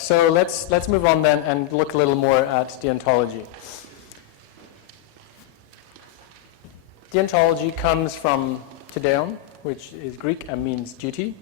so let's move on then and look a little more at deontology. Deontology comes from deon, which is Greek and means duty.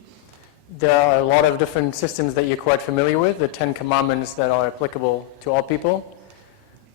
There are a lot of different systems that you're quite familiar with, the 10 Commandments that are applicable to all people.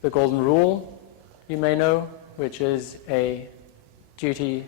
The Golden Rule, you may know, which is a duty,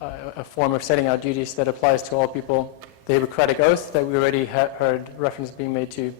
a form of setting out duties that applies to all people. The Hippocratic Oath that we already heard reference being made to.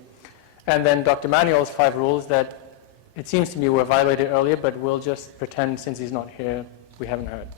And then Dr. Manuel's 5 rules that it seems to me were violated earlier, but we'll just pretend since he's not here, we haven't heard.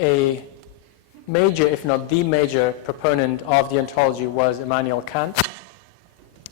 A major, if not the major, proponent of deontology was Immanuel Kant,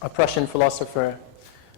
a Prussian philosopher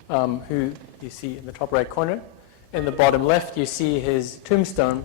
who you see in the top right corner. In the bottom left, you see his tombstone,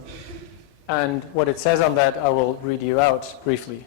and what it says on that, I will read you out briefly.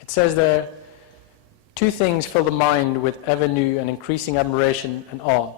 It says there, 2 things fill the mind with ever new and increasing admiration and awe.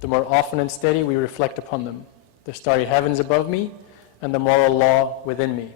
The more often and steady we reflect upon them, the starry heavens above me and the moral law within me.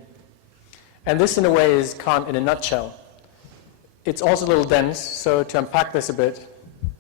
And this, in a way, is Kant in a nutshell. It's also a little dense, so to unpack this a bit,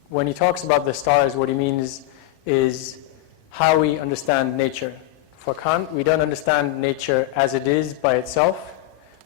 when he talks about the stars, what he means is how we understand nature. For Kant, we don't understand nature as it is by itself,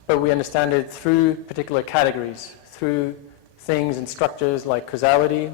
but we understand it through particular categories, through things and structures like causality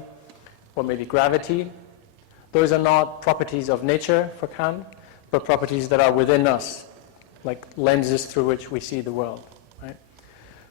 or maybe gravity. Those are not properties of nature for Kant, but properties that are within us, like lenses through which we see the world. Right?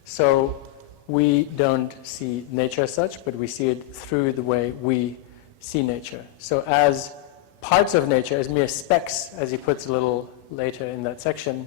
So we don't see nature as such, but we see it through the way we see nature. So as parts of nature, as mere specks, as he puts a little later in that section,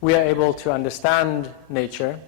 we are able to understand nature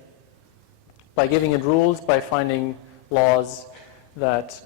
by giving it rules, by finding laws that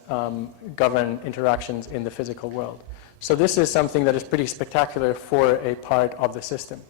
govern interactions in the physical world. So this is something that is pretty spectacular for a part of the system.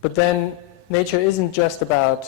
But then nature isn't just about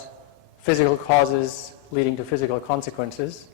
physical causes leading to physical consequences.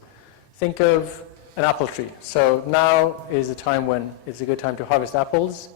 Think of an apple tree. So now is the time when it's a good time to harvest apples.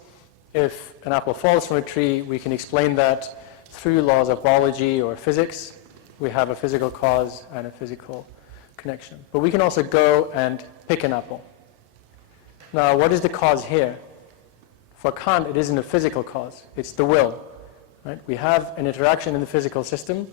If an apple falls from a tree, we can explain that through laws of biology or physics. We have a physical cause and a physical connection. But we can also go and pick an apple. Now, what is the cause here? For Kant, it isn't a physical cause. It's the will. Right? We have an interaction in the physical system.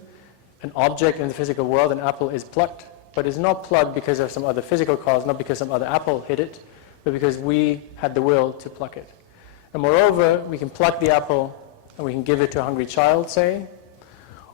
An object in the physical world, an apple, is plucked, but it's not plucked because of some other physical cause, not because some other apple hit it, but because we had the will to pluck it. And moreover, we can pluck the apple and we can give it to a hungry child, say,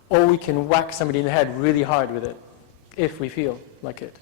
or we can whack somebody in the head really hard with it, if we feel like it.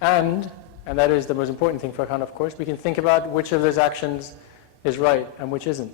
And that is the most important thing for Kant, of course, we can think about which of those actions is right and which isn't.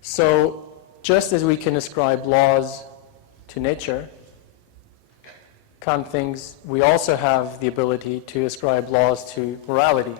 So just as we can ascribe laws to nature, Kant thinks we also have the ability to ascribe laws to morality.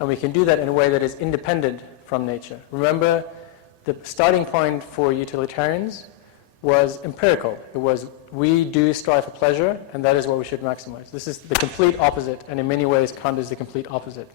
And we can do that in a way that is independent from nature. Remember, the starting point for utilitarians was empirical. It was, we do strive for pleasure, and that is what we should maximize. This is the complete opposite, and in many ways, Kant is the complete opposite.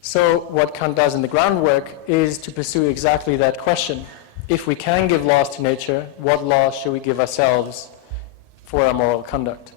So what Kant does in the groundwork is to pursue exactly that question. If we can give laws to nature, what laws should we give ourselves for our moral conduct?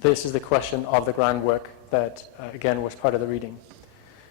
This is the question of the groundwork that, again, was part of the reading.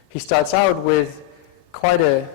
He starts out with quite a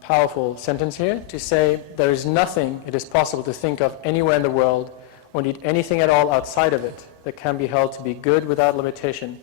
powerful sentence here to say there is nothing it is possible to think of anywhere in the world, or indeed anything at all outside of it, that can be held to be good without limitation,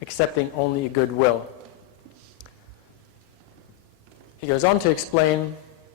excepting only a good will. He goes on to explain,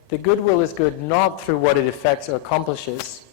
the good will is good not through what it effects or accomplishes,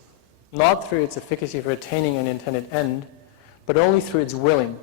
not through its efficacy for attaining an intended end, but only through its willing,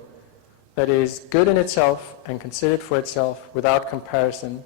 that is, good in itself and considered for itself without comparison,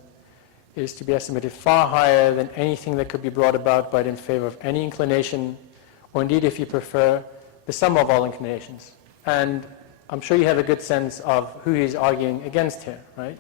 is to be estimated far higher than anything that could be brought about by it in favor of any inclination, or indeed, if you prefer, the sum of all inclinations. And I'm sure you have a good sense of who he's arguing against here, right?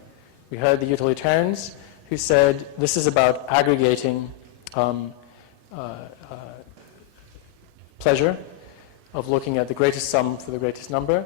We heard the utilitarians who said this is about aggregating pleasure, of looking at the greatest sum for the greatest number.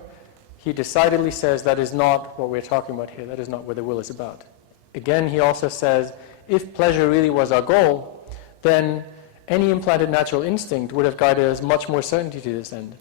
He decidedly says that is not what we're talking about here. That is not what the will is about. Again, he also says, if pleasure really was our goal, then any implanted natural instinct would have guided us much more certainty to this end.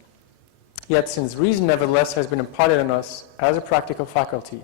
Yet since reason nevertheless has been imparted on us as a practical faculty,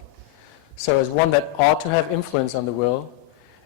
so as one that ought to have influence on the will,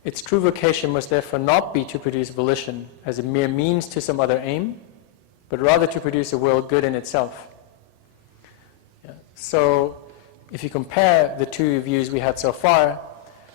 its true vocation must therefore not be to produce volition as a mere means to some other aim, but rather to produce a will good in itself. Yeah. So if you compare the two views we had so far,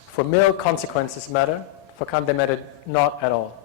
for Mill, consequences matter. For Kant, they matter not at all.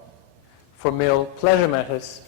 For Mill, pleasure matters.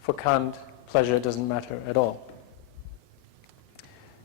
For Kant, pleasure doesn't matter at all.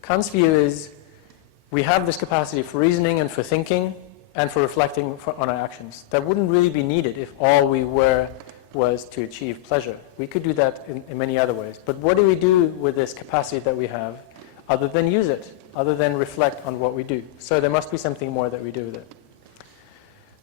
Kant's view is we have this capacity for reasoning and for thinking and for reflecting on our actions. That wouldn't really be needed if all we were was to achieve pleasure. We could do that in many other ways. But what do we do with this capacity that we have other than use it, other than reflect on what we do? So there must be something more that we do with it.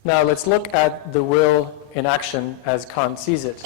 Now let's look at the will in action as Kant sees it.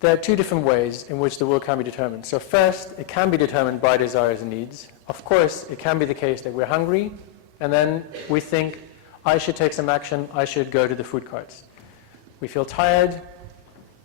There are two different ways in which the will can be determined. So first, it can be determined by desires and needs. Of course, it can be the case that we're hungry, and then we think, I should take some action, I should go to the food carts. We feel tired,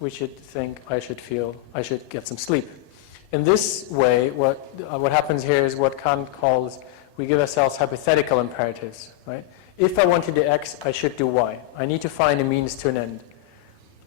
we should think, I should get some sleep. In this way, what happens here is what Kant calls, we give ourselves hypothetical imperatives, right? If I want to do X, I should do Y. I need to find a means to an end.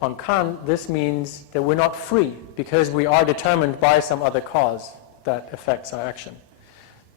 On Kant, this means that we're not free because we are determined by some other cause that affects our action.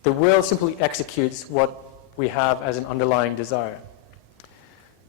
The will simply executes what we have as an underlying desire.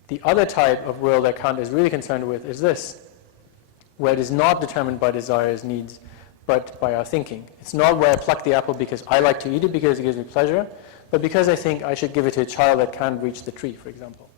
The other type of will that Kant is really concerned with is this, where it is not determined by desires, needs, but by our thinking. It's not where I pluck the apple because I like to eat it because it gives me pleasure, but because I think I should give it to a child that can't reach the tree, for example.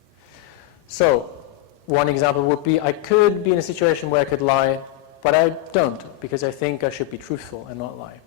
So, one example would be I could be in a situation where I could lie, but I don't, because I think I should be truthful and not lie.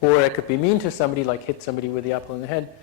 Or I could be mean to somebody, like hit somebody with the apple in the head,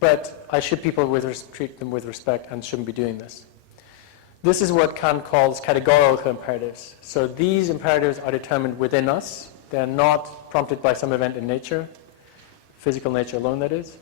but I should treat them with respect and shouldn't be doing this. This is what Kant calls categorical imperatives. So these imperatives are determined within us. They're not prompted by some event in nature, physical nature alone, that is.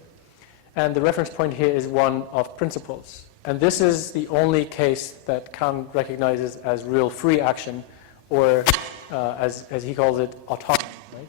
And the reference point here is one of principles. And this is the only case that Kant recognizes as real free action, or as he calls it, autonomy. Right?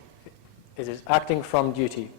It is acting from duty.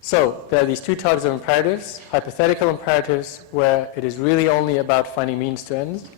So there are these two types of imperatives, hypothetical imperatives where it is really only about finding means to ends,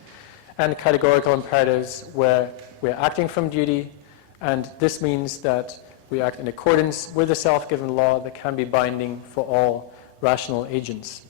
and categorical imperatives where we are acting from duty, and this means that we act in accordance with a self-given law that can be binding for all rational agents.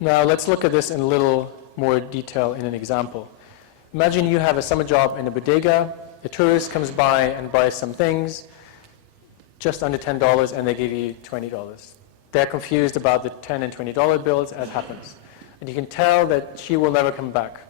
Now let's look at this in a little more detail in an example. Imagine you have a summer job in a bodega, a tourist comes by and buys some things, just under $10, and they give you $20. They're confused about the $10 and $20 bills, as happens. And you can tell that she will never come back.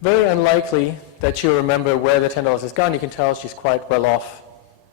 Very unlikely that she'll remember where the $10 has gone. You can tell she's quite well off.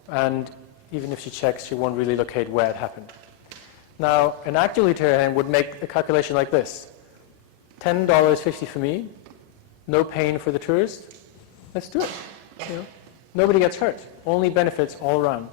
And even if she checks, she won't really locate where it happened. Now, an actuary would make a calculation like this. $10.50 for me, no pain for the tourist. Let's do it. You know? Nobody gets hurt. Only benefits all around.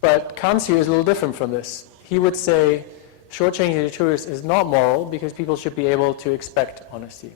But Kant's view is a little different from this. He would say shortchanging the tourist is not moral because people should be able to expect honesty.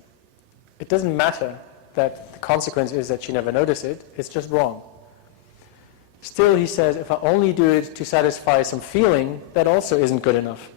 It doesn't matter that the consequence is that she never noticed it. It's just wrong. Still, he says, if I only do it to satisfy some feeling, that also isn't good enough.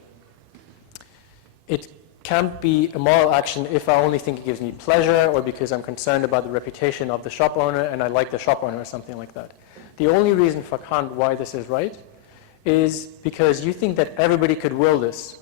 It can't be a moral action if I only think it gives me pleasure or because I'm concerned about the reputation of the shop owner and I like the shop owner or something like that. The only reason for Kant why this is right is because you think that everybody could will this.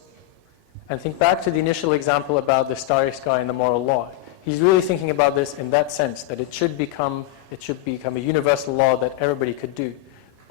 And think back to the initial example about the starry sky and the moral law. He's really thinking about this in that sense, that it should become a universal law that everybody could do.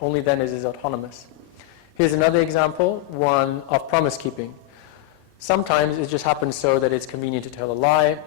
Only then is it autonomous. Here's another example, one of promise keeping. Sometimes it just happens so that it's convenient to tell a lie,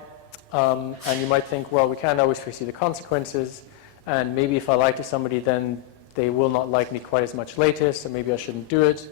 and you might think, well, we can't always foresee the consequences, and maybe if I lie to somebody, then they will not like me quite as much later, so maybe I shouldn't do it.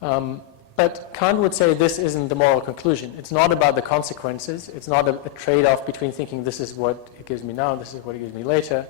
But Kant would say this isn't the moral conclusion. It's not about the consequences. It's not a trade-off between thinking this is what it gives me now, this is what it gives me later.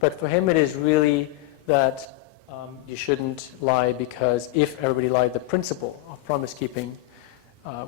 But for him, it is really that you shouldn't lie because if everybody lied, the principle of promise keeping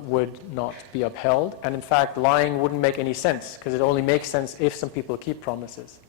would not be upheld. And in fact, lying wouldn't make any sense because it only makes sense if some people keep promises.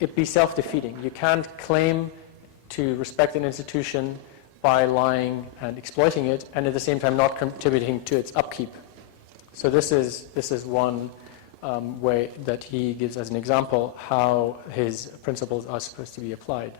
it be self-defeating. You can't claim to respect an institution by lying and exploiting it, and at the same time not contributing to its upkeep. So this is one way that he gives as an example how his principles are supposed to be applied.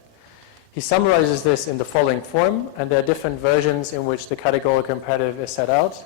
He summarizes this in the following form, and there are different versions in which the categorical imperative is set out.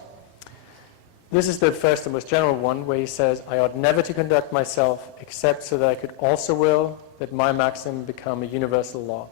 This is the first and most general one, where he says, I ought never to conduct myself except so that I could also will that my maxim become a universal law.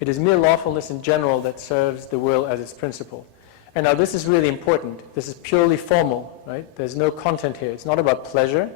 It is mere lawfulness in general that serves the will as its principle. And now this is really important. This is purely formal, right? There's no content here. It's not about pleasure.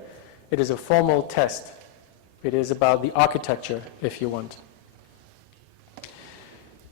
It is a formal test. It is about the architecture, if you want.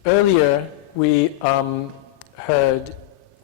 Earlier, we heard,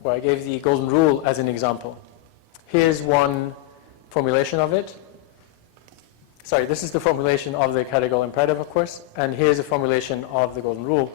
well, I gave the golden rule as an example. Here's one formulation of it. Sorry, this is the formulation of the categorical imperative, of course, and here's a formulation of the golden rule.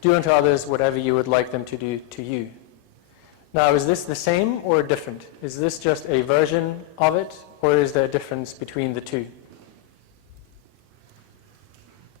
Do unto others whatever you would like them to do to you. Now, is this the same or different? Is this just a version of it, or is there a difference between the two?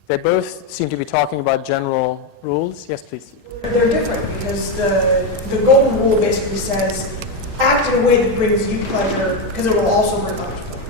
They both seem to be talking about general rules. Yes, please. They're different because the golden rule basically says act in a way that brings you pleasure because it will also bring others pleasure.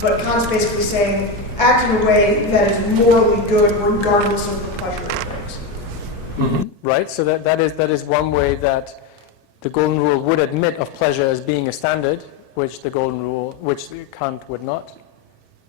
But Kant's basically saying act in a way that is morally good regardless of the pleasure it brings. Mm-hmm. Right, so that is one way that the golden rule would admit of pleasure as being a standard, which Kant would not.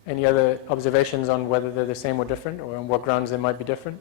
Any other observations on whether they're the same or different, or on what grounds they might be different?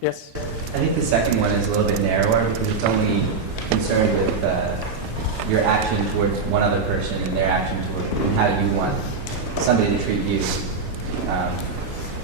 Yes? I think the second one is a little bit narrower because it's only concerned with your action towards one other person and their action towards how you want somebody to treat you.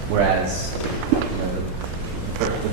Whereas the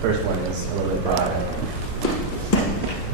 first one is a little bit broader.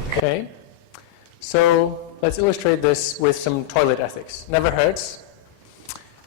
Okay. So let's illustrate this with some toilet ethics. Never hurts.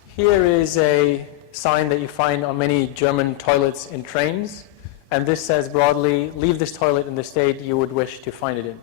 Here is a sign that you find on many German toilets in trains, and this says broadly, leave this toilet in the state you would wish to find it in.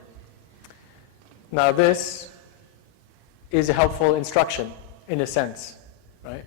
Now this is a helpful instruction, in a sense, right?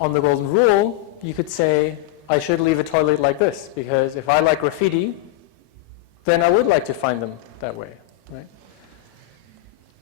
On the golden rule, you could say, I should leave a toilet like this, because if I like graffiti, then I would like to find them that way, right?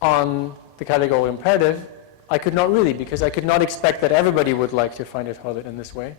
On the categorical imperative, I could not really, because I could not expect that everybody would like to find a toilet in this way.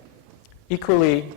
Equally,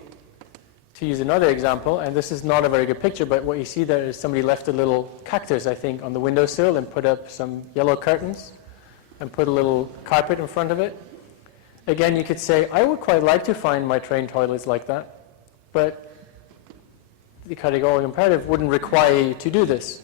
to use another example, and this is not a very good picture, but what you see there is somebody left a little cactus, I think, on the windowsill and put up some yellow curtains and put a little carpet in front of it. Again, you could say, I would quite like to find my train toilets like that, but the categorical imperative wouldn't require you to do this.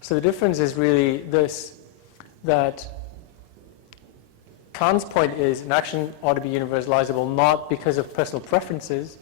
So the difference is really this, that Kant's point is an action ought to be universalizable not because of personal preferences,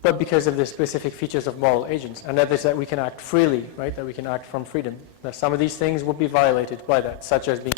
but because of the specific features of moral agents, and that is that we can act freely, right? That we can act from freedom. Now, some of these things will be violated by that, such as being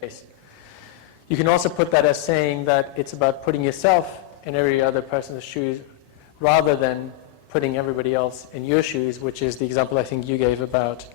based. You can also put that as saying that it's about putting yourself in every other person's shoes rather than putting everybody else in your shoes, which is the example I think you gave about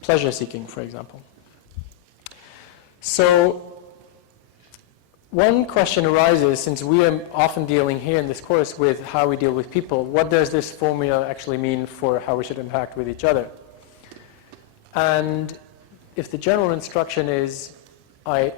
pleasure seeking, for example. So one question arises, since we are often dealing here in this course with how we deal with people, what does this formula actually mean for how we should interact with each other? And if the general instruction is, I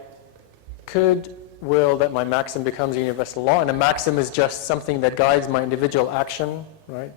could will that my maxim becomes a universal law, and a maxim is just something that guides my individual action, right?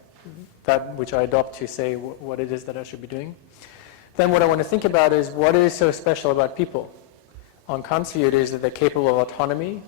That which I adopt to say what it is that I should be doing. Then what I want to think about is what is so special about people? On Kant's view, it is that they're capable of autonomy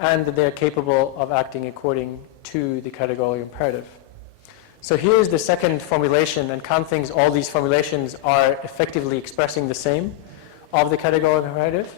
and that they're capable of acting according to the categorical imperative. So here's the second formulation, and Kant thinks all these formulations are effectively expressing the same of the categorical imperative.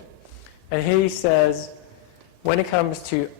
And here he says, when it comes to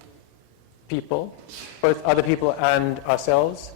people, both other people and ourselves,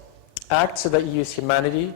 act so that you use humanity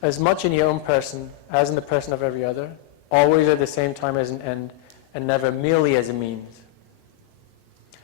as much in your own person as in the person of every other, always at the same time as an end, and never merely as a means.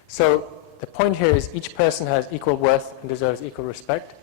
So the point here is each person has equal worth and deserves equal respect.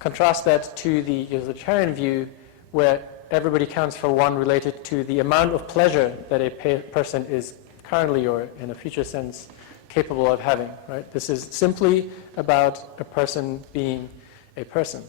Contrast that to the utilitarian view where everybody counts for one related to the amount of pleasure that a person is currently or in a future sense capable of having, right? This is simply about a person being a person.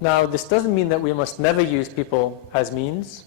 Now, this doesn't mean that we must never use people as means.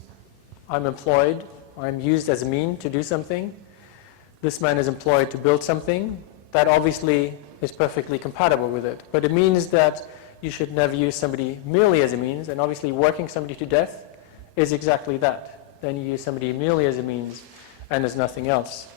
I'm employed, I'm used as a mean to do something. This man is employed to build something. That obviously is perfectly compatible with it. But it means that you should never use somebody merely as a means, and obviously working somebody to death is exactly that. Then you use somebody merely as a means and as nothing else.